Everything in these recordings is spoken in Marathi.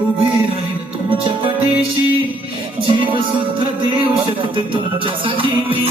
उभी राहील तुमच्या पाठीशी, जीव सुद्धा देऊ शकते तुमच्यासाठी मी.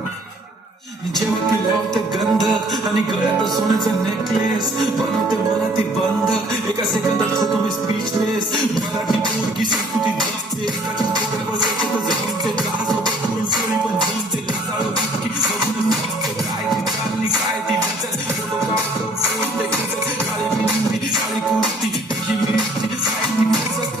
जेव्हा ती लावते गंध आणि गळ्यात सोन्याचा नेकलेस बनवते मला ती बंध, एका सेकंदात होतो मी स्पीचलेस. मराठी पोरगी संस्कृती जमते, एकाच्या पोटावर येते तर जमते, लाजोबत करून सोळी पण जमते, लाजाळू इतकी बघून जमते. काय ती चालली काय ती नजर, फोटो काढतो फोडते गजर, काळी बिंदी काळी कुर्ती ही मिरची सायली गजर.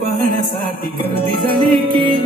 पाहण्यासाठी गर्दी झाली की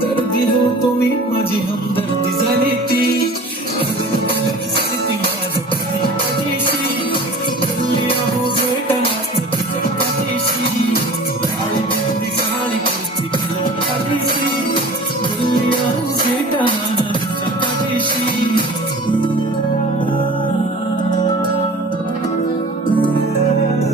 दर्दी होतो मी, माझी हमदर्दी झाली ती.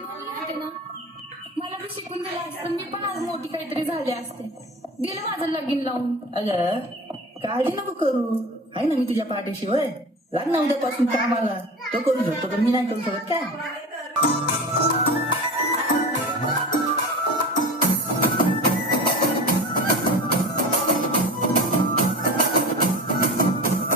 येते ना, मला बी शिकून दिलं असतं, मी पण आज मोठी काहीतरी झाले असते. दिलं माझं लगीन लावून. अगं काळजी नको करू, आहे ना मी तुझ्या पाठीशी. होय, लाग ना उद्यापासून कामाला. तो करू शकतो तर मी नाही करू शकत काय?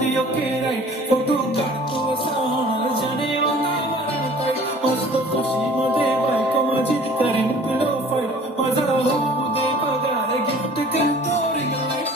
ती ओके राईट फोटो काढतो असा होणार जाणे वातावरण ताईट मस्त खुशीमध्ये बायको माझी करीन पिलो फाईट माझा होऊ दे पगार गिफ्ट करतो रिंग लाईट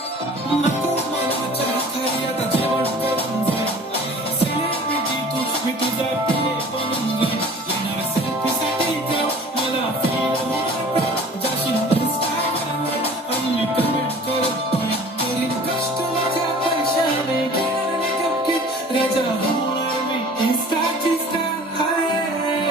नको मला चाहताय आता जेवण करून जाईल सेलिब्रिटी तू मी तुझा पिले बनून जाईल येणार सेल्फीसाठी जाऊ मला फील होणार जाशील इंस्टाग्रामवर आणि कमेंट करत पॉइंट करीन कष्ट माझ्या पैशाने केले गप्पीत राजा होणार मी इंस्टाची स्टार हाय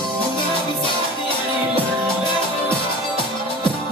गुलाबी साडी आणि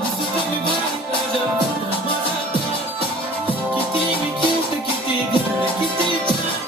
दिसतो मी भारी राजा होतो माझा किती मी क्यूट किती गुड किती छान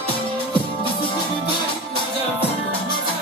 दिसतो मी भारी राजा होतो माझा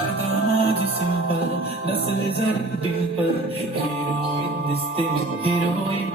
आता माझी सिंपल नसेल जरी डिंपल हिरोईन दिसते मी हिरोईन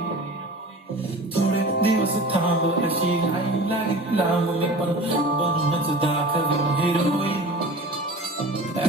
थोडे दिवस थांब अशी लाईन लागेल लांब मी पण बनूनच दाखवेन हिरोईन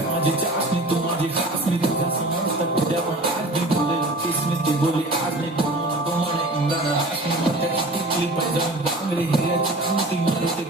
माझी चाचणी तू माझी खासणी तुझा समजतं तुझ्या पण आज मी बोलेल किसमी ती बोली आज मी बोलून नको म्हणे इंगाणं हात मी माझ्या टिकली पाहिजे बांगडी हिऱ्याची अंगठी मला ते